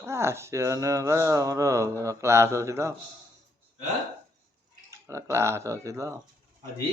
ଆସିବନି ଆମର କ୍ଲାସ୍ ଅଛି ତ କ୍ଲାସ୍ ଅଛି ତ ଆଜି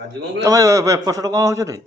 ଆଜି କଣ ତମେ ଏପଟ ସେପଟ କ'ଣ ହଉଛ ରେ?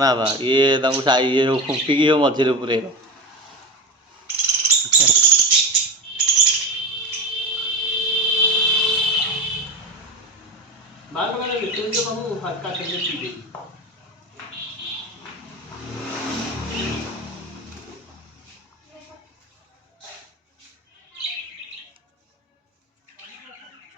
ନା ବା ଇଏ ତାଙ୍କୁ ଇଏ ଖୁମ୍ପିକି ମଝିରେ ପୁରେଇବ।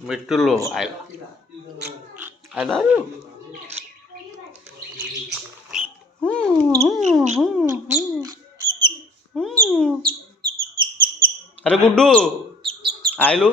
Mitul lo, ada lu. Ada gudu, ayo lu.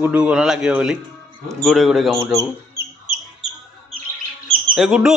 Guddu को लगे बोली गोड़े गोड़े कामुड़ जाऊ ए गुड्डू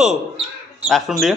आसुन टे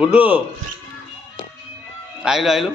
गुड्डू आइलो आइलो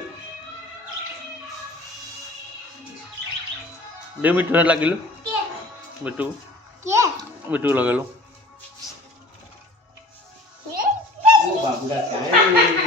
दे मिठू लगिलु मिठू मिठू लगेलु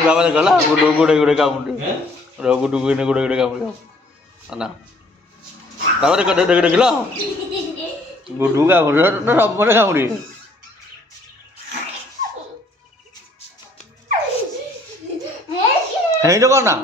बाबा ने कहला गुड्डू गुड़े गुड़े कामुड़े गुड्डू गुड़े गुड़े कामुड़े ना बाबा ने कहते देख देखला गुड्डू कामुड़े ना सब ने कामुड़े है तो करना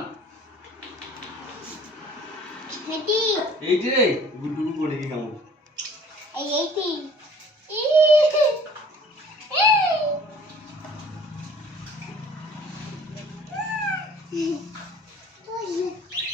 এইটি রে গুড্ডু গুড়ে কি কামড় এইটি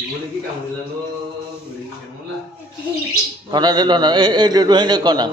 গুড়ে কি কামড় লাগলো গুড়ে কি কামড়লা কনা দিল না এই দুটো হেনে কনা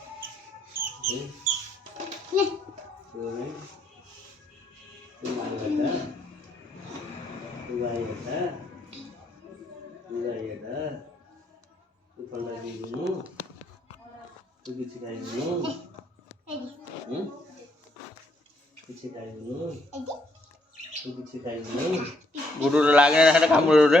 गुड्डू लागे ना कामुड़ रे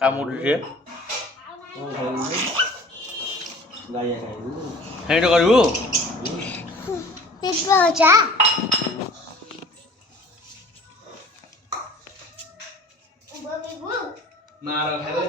कामुड़ रे है तो करू मारो खाले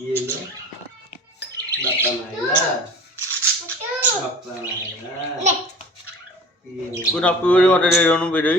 ये लो बापा नाइला बापा नाइला कुछ आप पूरे मत दे रहे हो ना बेटे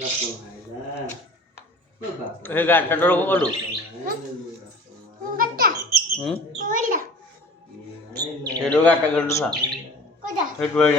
बापा नाइला हे गाठ ठंडा रखो बोलो ये दो गाठ कर दो ना हे तो है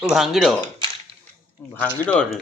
तो भांगी दो अरे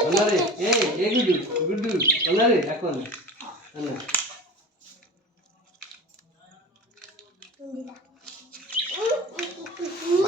अल्लाह रे ए गुड्डू गुड्डू अल्लाह रे এখন अल्लाह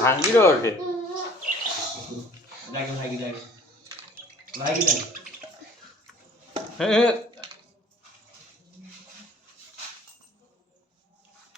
भांगी दो अरे जाके भागी जाके हे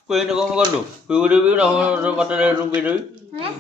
Kuwi nek kok ngono. Kuwi ora patene rumpi dewe. Hah?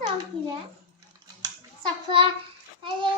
তো কিরা সাফা আরে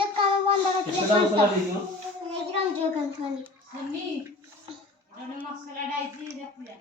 দোকান বন্ধ করে দিলে কেটা মশলা দিছো একদম জোগান খালি হনি এটা মশলা ডাইছি দেখুয়া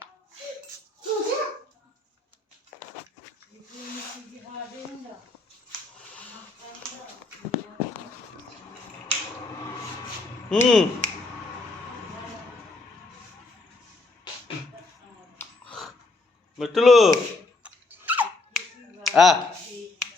Betul lu.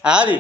Hari.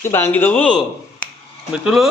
Ki banggi debu. Betul lu.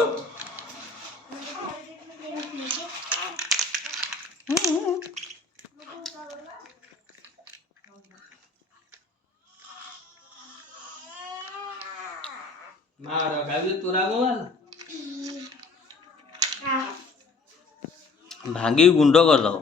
ମାର ଗାବି ତୋରା ଗୋବାଲ ଭାଙ୍ଗି ଗୁଣ୍ଡ କରିଦବ।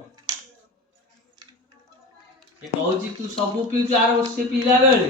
ଏ କହୁଛି ତୁ ସବୁ ପିଉଛୁ ଆର ବର୍ଷ ପିଇଲା ବେଳେ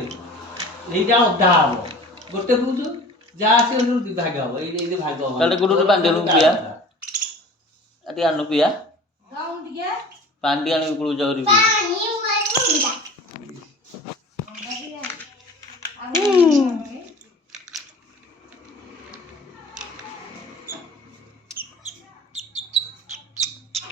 ଏଇଟା ଅଧା ହବ ଗୋଟେ ପିଉଛୁ ଯାହା ସେ ଭାଗ ହବ ଏଇ ଭାଗ ହବ ତାହେଲେ ଗୁଡୁରେ ପାଣି ଆଣୁ ପିଆ ଆଟି ଆଣୁ ପିଆ ଗାଉଁ ଟିକେ ପାଣି ଆଣି ଗୁଡୁ ଜରି পানি ওই কুন্ডা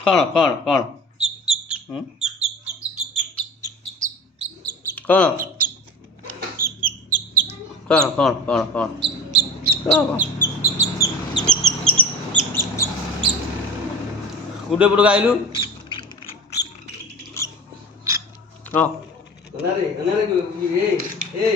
କଣ କଣ କଣ କଣ କଣ କଣ କଣ କଣ ଗୁଡେ ପଟ ଗାଇଲୁ ହଁ ଅନାରେ ଏ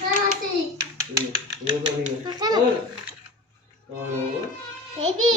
সারাসি ଏ କଣ ଏଇଟି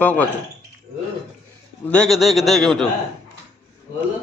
କଣ କରୁଛୁ ଦେଖେ ଦେଖେ ଦେଖେ ମିଠୁ बोलो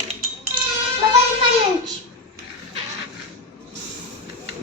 বাবা পানি আনছি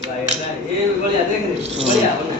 गायरा ये बढ़िया देख रे बढ़िया बना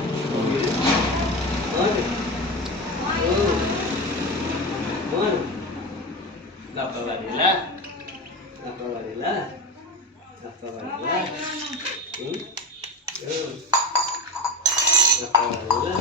कौन गप्पा मारेला गप्पा मारेला गप्पा मारेला गप्पा मारेला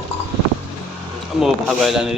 ମୋ ଭାଗ ଆଇଲାନି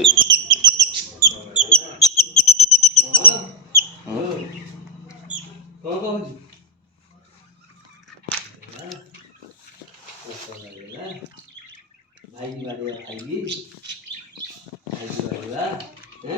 कौन कौन भाई की बात है भाई की बात है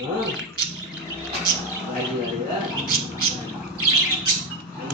हाँ भाई की बात है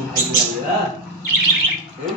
भाई की बात है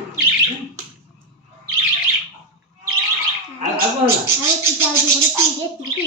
अब कौन ना আরে কি যাও যে বলে কি যে কি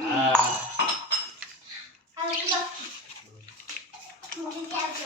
हाँ আরে কি মুখে কি আছে